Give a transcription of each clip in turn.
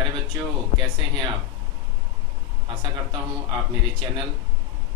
प्यारे बच्चों, कैसे हैं आप। आशा करता हूं आप मेरे channel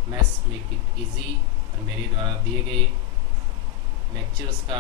maths make it easy और मेरे द्वारा दिए गए लेक्चर्स का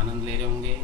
आनंद ले रहे होंगे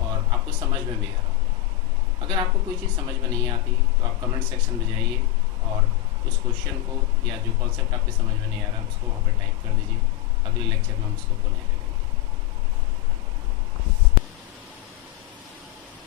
और आपको समझ में भी आ रहा होगा। अगर आपको कोई चीज़ समझ में नहीं आती तो आप कमेंट सेक्शन में जाइए और उस क्वेश्चन को या जो कॉन्सेप्ट आपके समझ में नहीं आ रहा उसको वहाँ पर टाइप कर दीजिए। अगले लेक्चर में हम उसको पुनः ले लेंगे।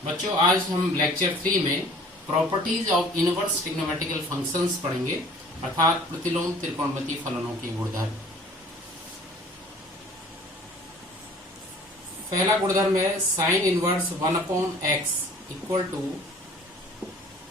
बच्चों, आज हम लेक्चर 3 में properties of inverse trigonometrical functions पढ़ेंगे, अर्थात प्रतिलोम त्रिकोणमितीय फलनों के गुणधर्म। पहला गुणधर्म है sine inverse 1/x equal to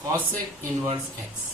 cosec inverse x।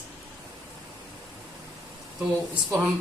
तो इसको हम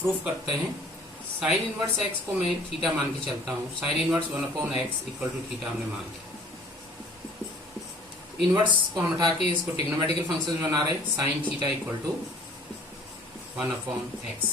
प्रूफ करते हैं। साइन इनवर्स x को मैं थीटा मान के चलता हूं। Sine inverse 1/x equal to theta हमने मान लिया। इनवर्स को हम हटा के इसको ट्रिग्नोमेट्रिकल फंक्शन बना रहे हैं। Sine theta equal to 1/x।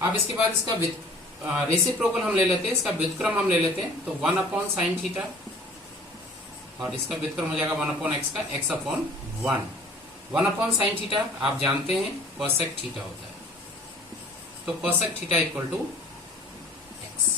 अब इसके बाद इसका रेसिप्रोकल हम ले लेते हैं, इसका व्युत्क्रम हम ले लेते हैं। तो 1/sin थीटा और इसका व्युत्क्रम हो जाएगा 1/x का x/1। 1/sin थीटा आप जानते हैं कोसेक थीटा होता है, तो cosec theta equal to x।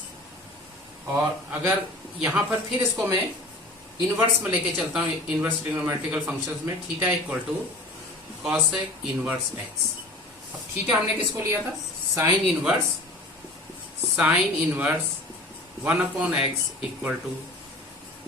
और अगर यहां पर फिर इसको मैं इनवर्स में लेके चलता हूं, इनवर्स ट्रिग्नोमेट्रिकल फंक्शंस में theta equal to cosec inverse x। अब थीटा हमने किसको लिया था? Sine inverse 1/x equal to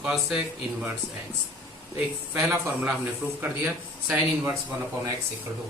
cosec inverse x। तो एक पहला फॉर्मूला हमने प्रूफ कर दिया, sine inverse 1/x equal to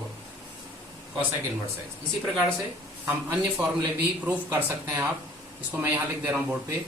cosec inverse x। इसी प्रकार से हम अन्य फॉर्मूले भी प्रूफ कर सकते हैं। आप इसको मैं यहां लिख दे रहा हूं बोर्ड पे,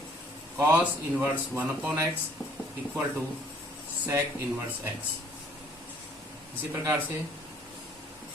cos inverse 1/x equal to sec inverse x। इसी प्रकार से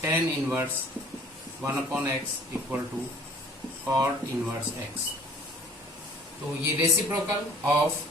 tan inverse 1/x equal to cot inverse x। तो ये reciprocal of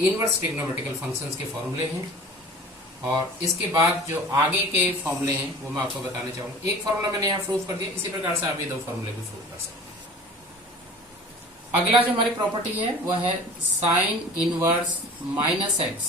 inverse trigonometrical functions के फॉर्मूले हैं। और इसके बाद जो आगे के फॉर्मूले हैं वो मैं आपको बताने चाहूंगा। एक फॉर्मूला मैंने यहाँ प्रूफ कर दिया, इसी प्रकार से आप ये दो फॉर्मूले भी प्रूफ कर सकते हैं। अगला जो हमारी प्रॉपर्टी है वह है sine inverse -x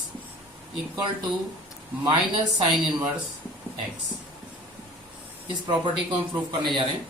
equal to minus sine inverse x। इस प्रॉपर्टी को हम प्रूफ करने जा रहे हैं।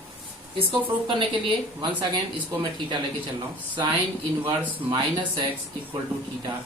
इसको प्रूफ करने के लिए वंस अगेन इसको मैं थीटा लेके चल रहा हूं। Sine inverse -x equal to theta,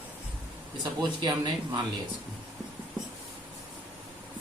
ये सपोज किया हमने, मान लिया इसको।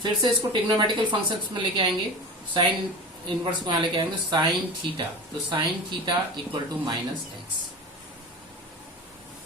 फिर से इसको ट्रिग्नोमेट्रिकल फंक्शंस में लेके आएंगे। साइन इनवर्स को यहां लेके आएंगे, साइन थीटा, तो sine theta equal to -x।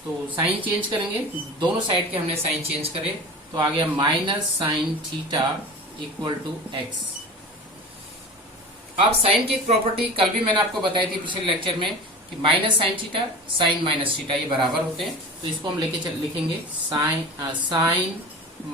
तो साइन चेंज करेंगे, दोनों साइड के हमने साइन चेंज करे, तो आ गया minus sine theta equal to x। अब साइन की एक प्रॉपर्टी कल भी मैंने आपको बताई थी पिछले लेक्चर में कि minus sine theta sine minus theta ये बराबर होते हैं। तो इसको हम लेके लिखेंगे sine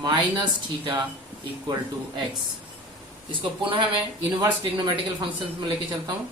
minus theta equal to x। इसको पुनः मैं इनवर्स ट्रिग्नोमेट्रिकल फंक्शंस में लेके चलता हूं।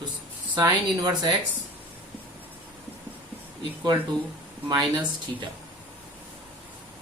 तो sine inverse x equal to minus theta,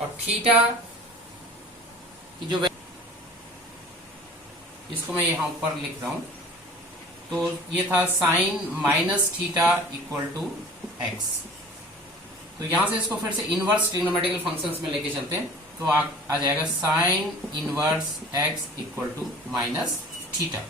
और थीटा की जो इसको मैं यहां ऊपर लिख रहा हूं। तो ये था sine minus theta equal to x। तो यहां से इसको फिर से इनवर्स ट्रिग्नोमेट्रिकल फंक्शंस में लेके चलते हैं। तो आ जाएगा sine inverse x equal to minus theta.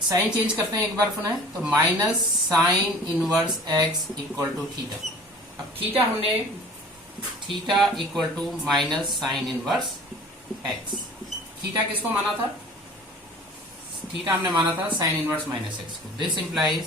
Sign change करते हैं एक बार पुनः, तो minus sine inverse x equal to theta. अब थीटा हमने theta equal to minus sine inverse x। Theta किसको माना था? थीटा हमने माना था साइन इनवर्स -x को। This implies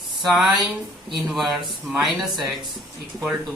sine inverse -x equal to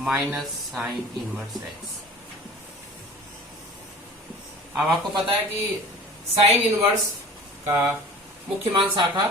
minus sine inverse x। अब आपको पता है कि साइन इनवर्स का मुख्य मान शाखा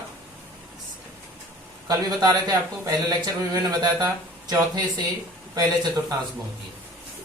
कल भी बता रहे थे आपको, पहले लेक्चर में भी मैंने बताया था, चौथे से पहले चतुर्थांश में होती है।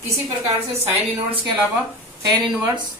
इसी प्रकार से साइन इनवर्स के अलावा टेन इनवर्स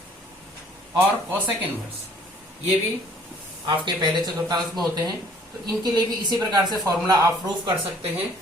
और कोसेक इनवर्स ये भी आपके पहले चतुर्थांश में होते हैं। तो इनके लिए भी इसी प्रकार से फॉर्मूला आप प्रूफ कर सकते हैं,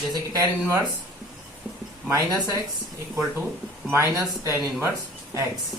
जैसे कि tan inverse -x equal to minus tan inverse x।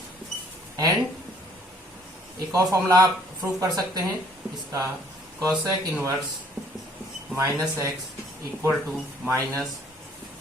And एक और फॉर्मूला आप प्रूफ कर सकते हैं इसका, cosec inverse minus x equal to minus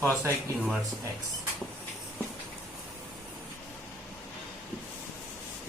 cosec inverse x.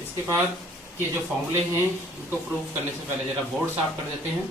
इसके बाद ये जो फॉर्मूले हैं इनको प्रूफ करने से पहले जरा बोर्ड साफ कर देते हैं।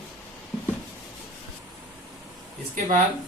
इसके बाद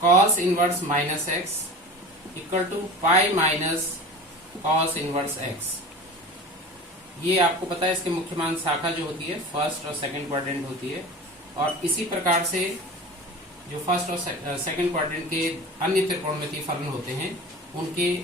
cos inverse minus x equal to pi minus cos inverse x. ये आपको पता है इसके मुख्य मान शाखा जो होती है फर्स्ट और सेकंड क्वाड्रेंट होती है, और इसी प्रकार से जो फर्स्ट और सेकंड क्वाड्रेंट के अन्य त्रिकोणमितीय फलन होते हैं उनके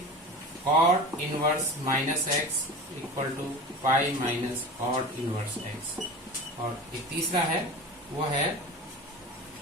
cot inverse minus x equal to pi minus cot inverse x. और एक तीसरा है वो है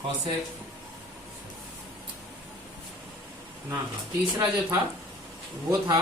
कॉसेक ना, तीसरा जो था वो था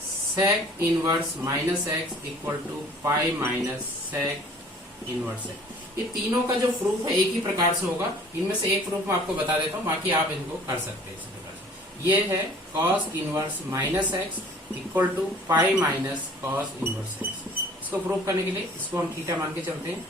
sec inverse minus x equal to pi minus sec inverse x. ये तीनों का जो प्रूफ है एक ही प्रकार से होगा। इनमें से एक प्रूफ मैं आपको बता देता हूँ, बाकी आप इनको कर सकते हैं इस प्रकार से। ये है cos inverse minus x equal to pi minus cos inverse x. इसको प्रूफ करने के लिए इसको हम थीटा मान के चलते हैं।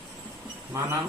माना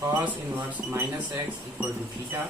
cos inverse minus x equal to theta,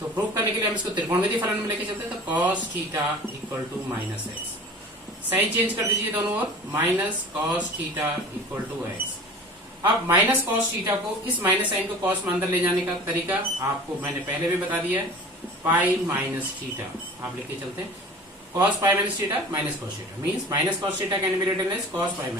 तो प्रूफ करने के लिए हम इसको त्रिकोणमितीय फलन में लेके चलते हैं। तो cos theta equal to minus x, sign change कर दीजिए दोनों ओर, minus cos theta equal to x. अब माइनस कॉस थीटा को, इस माइनस साइन को कॉस में अंदर ले जाने का तरीका आपको मैंने पहले भी बता दिया है, पाई माइनस थीटा आप लेके चलते हैं। Cos pi minus theta minus cos theta means minus cos theta can be written as cos pi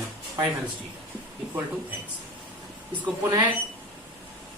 minus theta equal to x. इसको पुनः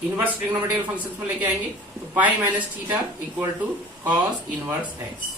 इनवर्स ट्रिग्नोमेट्रिकल फंक्शंस में लेके आएंगे, तो pi minus theta equal to cos inverse x.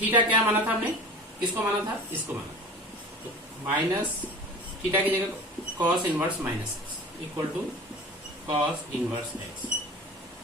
Theta क्या माना था हमने, किसको माना था, इसको माना था। तो माइनस थीटा की जगह cos inverse minus x equal to cos inverse x.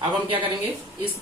अब हम क्या करेंगे, इस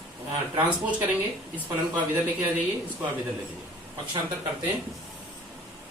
ट्रांसपोज करेंगे, इस फलन को आप इधर लेके आ जाइए, इसको आप इधर लेके जाइए, पक्षांतर करते हैं।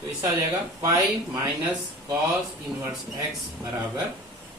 तो इससे आ जाएगा pi minus cos inverse x बराबर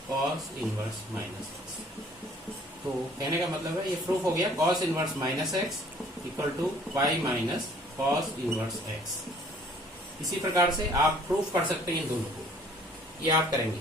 कॉस इनवर्स माइनस एक्स। तो कहने का मतलब है ये प्रूफ हो गया, cos inverse minus x equal to pi minus cos inverse x. इसी प्रकार से आप प्रूफ कर सकते हैं इन दोनों को, ये आप करेंगे।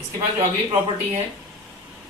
इसके बाद जो अगली प्रॉपर्टी है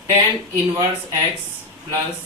tan inverse x plus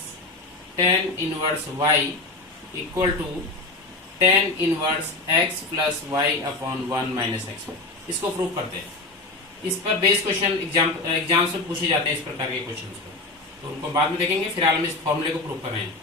tan inverse y equal to tan inverse x plus y upon 1 minus x y. इसको प्रूव करते हैं। इस पर बेस क्वेश्चन एग्जाम से पूछे जाते हैं इस प्रकार के क्वेश्चन पर, तो उनको बाद में देखेंगे। फिलहाल हम इस फॉर्मूले को प्रूव कर रहे हैं।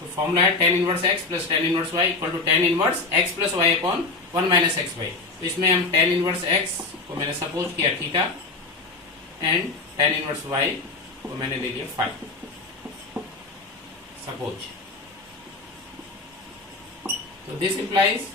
तो फॉर्मूला है tan inverse x plus tan inverse y equal to tan inverse x plus y upon 1 minus x y. तो इसमें हम टेन इनवर्स एक्स को मैंने सपोज किया theta and tan inverse y को मैंने ले लिया 5 सपोज। तो दिस इंप्लाइज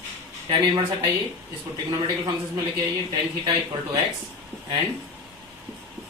टेन इनवर्स हटाइए, इसको ट्रिग्नोमेट्रिकल फंक्शंस में लेके आइए, tan theta equal to x and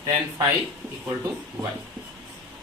tan phi equal to y.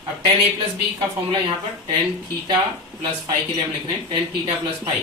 अब टेन ए प्लस बी का फॉर्मूला यहाँ पर टेन थीटा प्लस फाई के लिए हम लिख रहे हैं tan theta plus phi.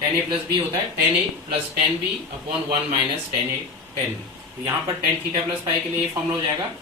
Tan A plus B होता है tan A plus tan B upon 1 minus tan A tan B. तो यहाँ पर टेन थीटा प्लस फाई के लिए ये फॉर्मूला हो जाएगा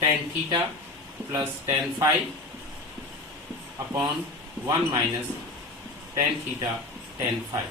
tan theta plus tan phi upon 1 minus tan theta tan phi.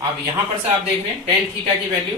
अब यहां पर से आप देख रहे हैं टेन थीटा की वैल्यू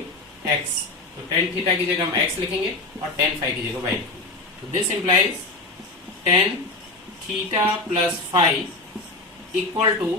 x, तो टेन थीटा की जगह हम x लिखेंगे और टेन फाई की जगह y लिखेंगे। तो this implies tan theta plus phi equal to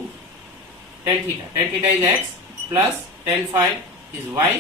tan theta is x plus tan phi is y,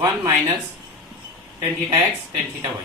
1 minus tan theta x tan theta y,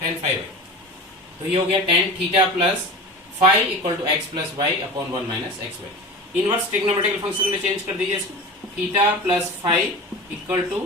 tan phi y। तो ये हो गया tan theta plus phi equal to x plus y upon 1 minus x y. Inverse trigonometrical function में change कर दीजिए इसको, theta plus phi equal to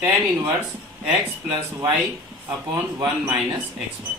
tan inverse x plus y upon 1 minus x y.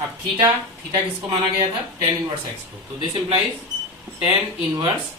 अब theta किसको माना गया था, tan inverse x को। तो this implies tan inverse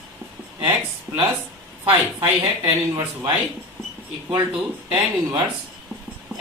x plus phi है tan inverse y equal to tan inverse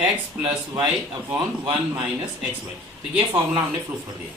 x plus y upon 1 minus x y. तो ये फॉर्मूला हमने प्रूफ कर दिया।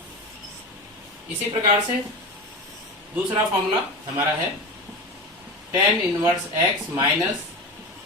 इसी प्रकार से दूसरा फॉर्मूला हमारा है tan inverse x minus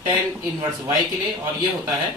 tan inverse y के लिए, और ये होता है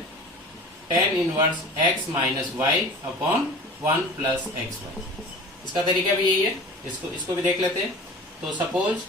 tan inverse x minus y upon 1 plus x y. इसका तरीका भी यही है, इसको भी देख लेते हैं। तो suppose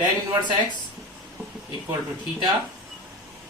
tan inverse x equal to theta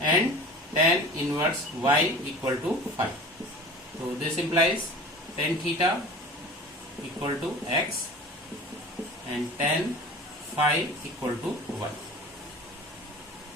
and tan inverse y equal to 5. तो this implies tan theta equal to x and tan phi equal to y.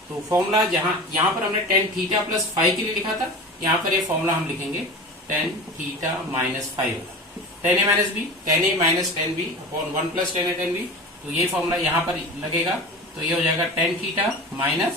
तो फॉर्मूला यहाँ पर हमने tan थीटा प्लस फाई के लिए लिखा था, यहाँ पर ये फॉर्मूला हम लिखेंगे tan थीटा माइनस फाई होगा. tan a minus b, tan a minus tan b upon 1 plus tan a tan b. तो ये फॉर्मूला यहाँ पर लगेगा. तो ये हो जाएगा tan theta minus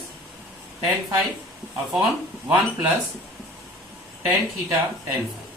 tan phi upon 1 plus tan theta tan phi.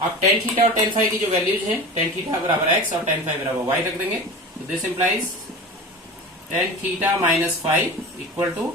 अब tan थीटा और tan फाई की जो वैल्यूज हैं, tan थीटा बराबर x और tan फाई बराबर y रख देंगे. तो this implies tan theta minus phi equal to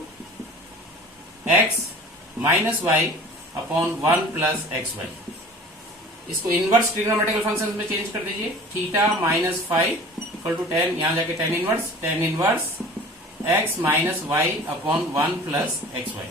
x minus y upon 1 plus x y. इसको इनवर्स ट्रिग्नोमेट्रिकल फंक्शन में चेंज कर दीजिए. Theta minus phi equal to tan, यहां जाके tan inverse x minus y upon 1 plus x y.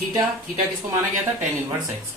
Theta किसको माना गया था? tan inverse x.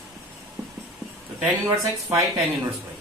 तो tan inverse x phi tan inverse y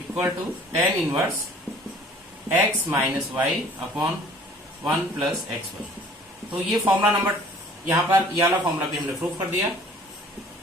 equal to tan inverse x minus y upon 1 plus x y. तो ये formula number, यहाँ पर ये वाला फॉर्मूला भी हमने प्रूव कर दिया.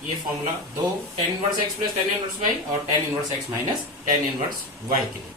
ये फॉर्मूला दो tan inverse x plus tan inverse y और tan inverse x minus tan inverse y के लिए.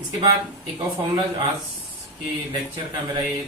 इसके बाद एक और फॉर्मूला, आज के लेक्चर का मेरा ये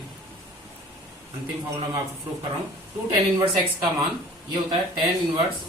अंतिम फॉर्मूला मैं आपको प्रूव कर रहा हूँ. 2 tan इनवर्स x का मान ये होता है tan inverse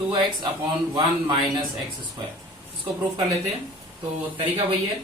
2x upon 1 minus x square. इसको प्रूव कर लेते हैं. तो तरीका वही है.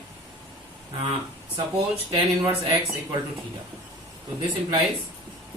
Suppose tan inverse x equal to theta. तो this implies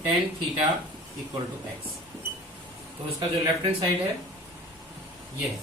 tan theta equal to x. तो इसका जो लेफ्ट हैंड साइड है ये है.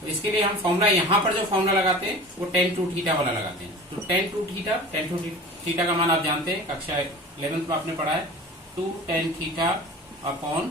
तो इसके लिए हम फॉर्मूला, यहाँ पर जो फॉर्मूला लगाते हैं वो tan टू थीटा वाला लगाते हैं. तो tan टू थीटा का मान आप जानते हैं, कक्षा 11th में आपने पढ़ा है. 2 tan theta upon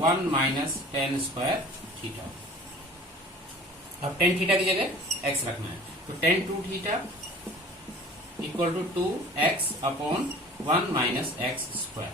1 minus tan square theta. अब tan थीटा की जगह x रखना है. तो tan two theta equal to 2x upon 1 minus x square.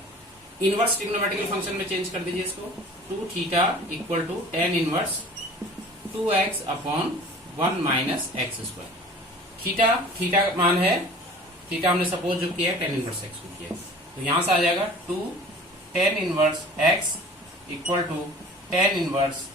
Inverse trigonometrical function में चेंज कर दीजिए इसको. 2 theta equal to tan inverse 2x upon 1 minus x square. Theta मान है, थीटा हमने सपोज जो किया tan इनवर्स x को किया. तो यहां से आ जाएगा 2 tan inverse x equal to tan inverse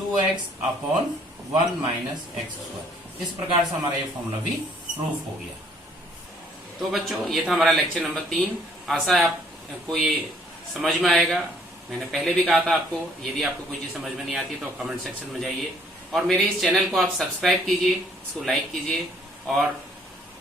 2x upon 1 minus x square. इस प्रकार से हमारा ये फॉर्मूला भी प्रूफ हो गया. तो बच्चों, ये था हमारा लेक्चर नंबर 3. आशा है आपको ये समझ में आएगा. मैंने पहले भी कहा था आपको, यदि आपको कोई चीज समझ में नहीं आती तो कमेंट सेक्शन में जाइए और मेरे इस चैनल को आप सब्सक्राइब कीजिए, इसको लाइक कीजिए. और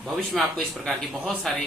भविष्य में आपको इस प्रकार की बहुत सारे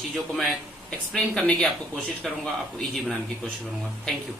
चीजों को मैं एक्सप्लेन करने की आपको कोशिश करूंगा, आपको इजी बनाने की कोशिश करूंगा. Thank you.